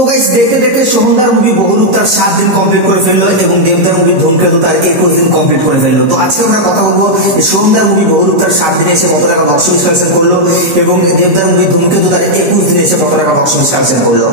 তো গাইস দেখতে দেখতে সোহমদার মুভি বহুরূপ তার 7 দিন কমপ্লিট করে ফেললো এবং দেবদার মুভি ধূমকেতু তার 21 দিন কমপ্লিট করে ফেললো। তো আজকে আমরা কথা বলবো সোহমদার মুভি বহুরূপ তার 7 দিনে এসে কত টাকা বক্স অফিস কালেকশন করলো এবং দেবদার মুভি ধূমকেতু তার 21 দিনে এসে কত টাকা বক্স অফিস কালেকশন করলো।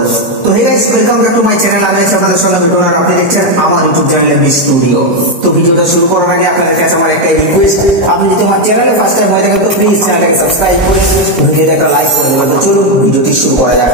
তো hey guys, welcome back to my channel. আমি আছি আপনাদের সঙ্গে ভিডিও আর আপনি দেখছেন আমার ইউটিউব চ্যানেল বি স্টুডিও। তো ভিডিওটা শুরু করার আগে আপনাদের কাছে আমার একটা রিকোয়েস্ট, আপনি যদি আমার চ্যানেলে ফার্স্ট টাইম হয়ে থাকেন তো প্লিজ চ্যানেলটাকে সাবস্ক্রাইব করে ভিডিওতে একটা লাইক করে দেবেন। তো চলুন ভিডিওটি শুরু করা যাক।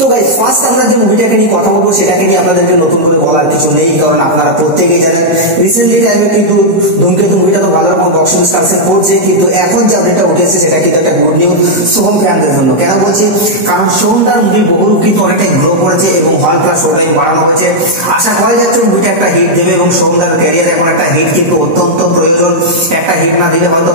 তো গাইস, ফার্স্ট আমরা যে মুভিটাকে নিয়ে কথা বলবো সেটাকে নিয়ে আপনাদেরকে নতুন করে বলার কিছু নেই, কারণ আপনারা প্রত্যেকেই জানেন রিসেন্টলি টাইমে কিন্তু ধূমকেতু মুভিটা তো ভালো রকম বক্স অফিস কালেকশন করছে, কিন্তু এখন যে আপডেটটা উঠেছে সেটা কিন্তু একটা গুড নিউজ সোহম ফ্যানদের জন্য। কেন বলছি, কারণ সোহমদার মুভি বহুরূপ কিন্তু অনেকটাই গ্রো করেছে এবং হল প্লাস শোটাইম বাড়ানো হয়েছে। আশা করা যাচ্ছে মুভিটা একটা হিট দেবে এবং সোহমদার ক্যারিয়ারে এখন একটা হিট কিন্তু অত্যন্ত প্রয়োজন। একটা হিট না দিলে হয়তো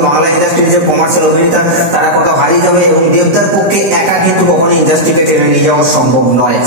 বাংলা ইন্ডাস্ট্রির যে কমার্শিয়াল অভিনেতা তারা কোথাও হারিয়ে যাবে এবং দেবদার পক্ষে একা কিন্তু কখনো ইন্ডাস্ট্রিকে টেনে নিয়ে যাওয়া সম্ভব নয়।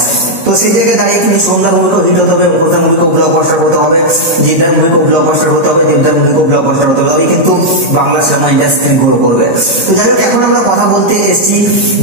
তো সেই জায়গায় দাঁড়িয়ে কিন্তু সোহমদার মুভিকেও হিট হতে হবে, মুকুতার মুভিকেও ব্লকবাস্টার হতে হবে, জিদ্দার মুভিকেও ব্লকবাস্টার হতে হবে, দেবদার মুভিকেও ব্লকবাস্টার হতে হবে, কিন্তু বাংলা সিনেমা ইন্ডাস্ট্রি গ্রো করবে। তো যাই হোক, এখন আমরা কথা বলতে এসেছি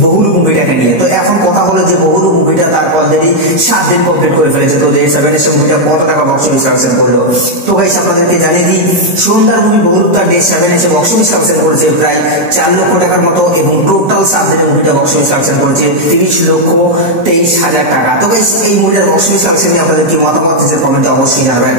বহুরূপ মুভিটাকে নিয়ে। তো এখন কথা হলো যে বহুরূপ মুভিটা তার অলরেডি 7 দিন কমপ্লিট করে ফেলেছে। তো ডে 7 এসে মুভিটা কত টাকা বক্স অফিস কালেকশন করলো। তো গাইস, আপনাদেরকে জানিয়ে দিই সোহমদার মুভি বহুরূপ তার ডে 7 এসে বক্স অফিস কালেকশন করেছে প্রায় 4 লক্ষ টাকার মতো এবং টোটাল 7 দিনে মুভিটা বক্স অফিস কালেকশন করেছে 30,23,000 টাকা। তো গাইস, এই মুভিটার বক্স অফিস কালেকশন নিয়ে আপনাদের কি মতামত আছে কমেন্টে অবশ্যই জানাবেন।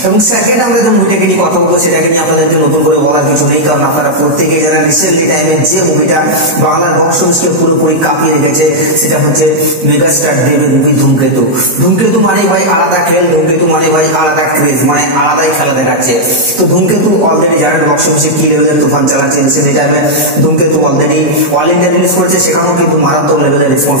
এবং সেকেন্ড আমরা যে মুভিটাকে নিয়ে কথা বলবো সেটাকে নিয়ে আপনাদেরকে নতুন করে বলার কিছু নেই, কারণ আপনারা প্রত্যেকেই জানেন রিসেন্টলি টাইমে যে মুভিটা বাংলার বক্স অফিসকে পুরোপুরি কাঁপিয়ে রেখেছে সেটা হচ্ছে মেগাস্টার দেবের মুভি ধূমকেতু। ধূমকেতু মানে ভাই আলাদা খেল, ধূমকেতু মানে ভাই আলাদা ক্রেজ, মানে আলাদাই খেলা দেখাচ্ছে। তো ধূমকেতু অলরেডি জানেন বক্স অফিসে কি লেভেলের তুফান চালাচ্ছে। রিসেন্টলি টাইমে ধূমকেতু অলরেডি অল ইন্ডিয়া রিলিজ করেছে, সেখানেও কিন্তু মারাত্মক লেভেলের রেসপন্স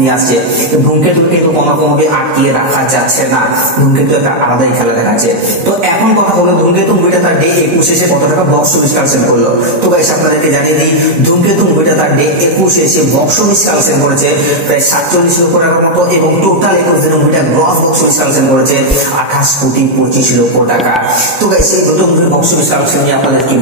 নিয়ে আসছে। ধূমকেতু কিন্তু কোনোভাবে আটকিয়ে রাখা যাচ্ছে না, ধূমকেতু একটা আলাদাই খেলা দেখাচ্ছে। তো এখন কথা হলো ধূমকেতু মুভিটা তার ডে 21 এসে কত টাকা বক্স অফিস কালেকশন করলো। তো গাইস, আপনাদেরকে জানিয়ে দিই ধূমকেতু মুভিটা তার ডে 21 এসে বক্স অফিস কালেকশন করেছে প্রায় 47 লক্ষ টাকার মতো এবং টোটাল 21 দিনে মুভিটা গ্রস বক্স অফিস কালেকশন করেছে 28,25,00,000 টাকা। তো গাইস, এই দুটো মুভির বক্স অফিস কালেকশন নিয়ে আপনাদের কি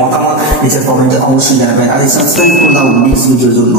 মতামত নিচের কমেন্টে অবশ্যই জানাবেন আর সাবস্ক্রাইব করে দাও নেক্সট ভিডিওর জন্য।